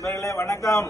நண்பர்களே வணக்கம்.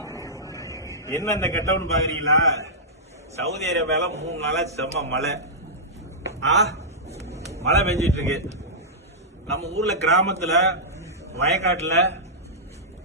என்ன இந்த கெட்டவன் பாக்குறீங்களா? சவுதி அரேபியால 3 நாளா செம்ம மழை. மழை பெஞ்சிட்டு இருக்கு. நம்ம ஊர்ல கிராமத்துல வயக்காட்டுல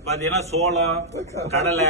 பாத்தீங்கன்னா சோளம், கடலை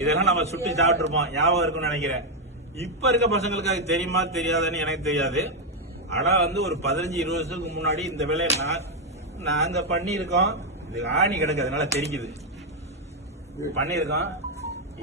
இதெல்லாம் நம்ம சுட்டி சாப்பிட்டு இருப்போம். ஞாபகம் இருக்கும்னு நினைக்கிறேன். இப்ப இருக்க பசங்களுக்கு அது தெரியுமா தெரியாதுன்னு எனக்கு தெரியாது. ஆனா ஒரு 15-20 வருஷத்துக்கு முன்னாடி இந்த வேலையை நாங்க பண்ணியிருக்கோம். இது ஆணி கிடக்கு, அதனால தெரிக்குது. பண்ணிருக்கோம்.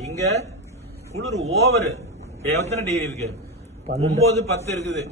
இங்க குளிர் ஓவர். எத்தனை டிகிரி இருக்கு? 9-10 இருக்குது.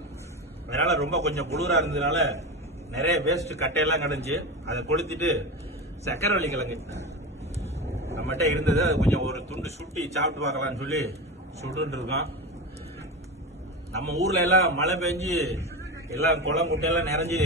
அதனால ரொம்ப கொஞ்சம் குளிரா இருந்ததுனால நிறைய வேஸ்ட் கட்டையெல்லாம் கிடந்துச்சு. அதை கொளுத்திட்டு சக்கரவள்ளி கிழங்கு நம்மகிட்ட இருந்தது, அது கொஞ்சம் ஒரு துண்டு சுட்டி சாப்பிட்டு பார்க்கலாம்னு சொல்லி சுட்டு இருக்கோம். நம்ம ஊர்ல எல்லாம் மழை பெஞ்சு எல்லாம் குளம் குட்டையெல்லாம் நிறைஞ்சு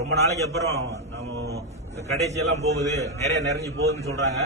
ரொம்ப நாளைக்கு அப்புறம் நம்ம கடைசியெல்லாம் போகுது, நிறைய நிறைஞ்சு போகுதுன்னு சொல்றாங்க.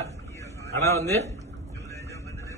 ஆனா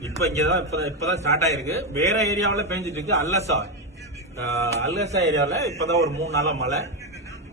இப்ப இங்கதான் இப்பதான் ஸ்டார்ட் ஆயிருக்கு. வேற ஏரியாவில பெஞ்சிட்டு இருக்கு. அல்லசா ஏரியாவில இப்பதான் ஒரு 3 நாளா மழை.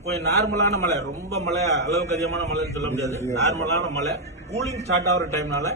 கொஞ்சம் நார்மலான மழை, ரொம்ப மழை அளவுக்கு அதிகமான மழைன்னு சொல்ல முடியாது. நார்மலான மழை. கூலிங் ஸ்டார்ட் ஆகிற டைம்னால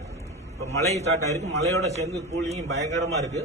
இப்ப மழை ஸ்டார்ட் ஆயிருக்கு. மழையோட சேர்ந்து கூலிங் பயங்கரமா இருக்கு.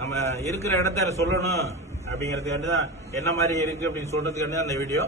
நம்ம இருக்கிற இடத்த சொல்லணும் அப்படிங்கறதுக்காண்டி தான் என்ன மாதிரி இருக்கு அப்படின்னு சொல்றதுக்காண்டி தான் அந்த வீடியோ.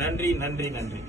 நன்றி நன்றி நன்றி.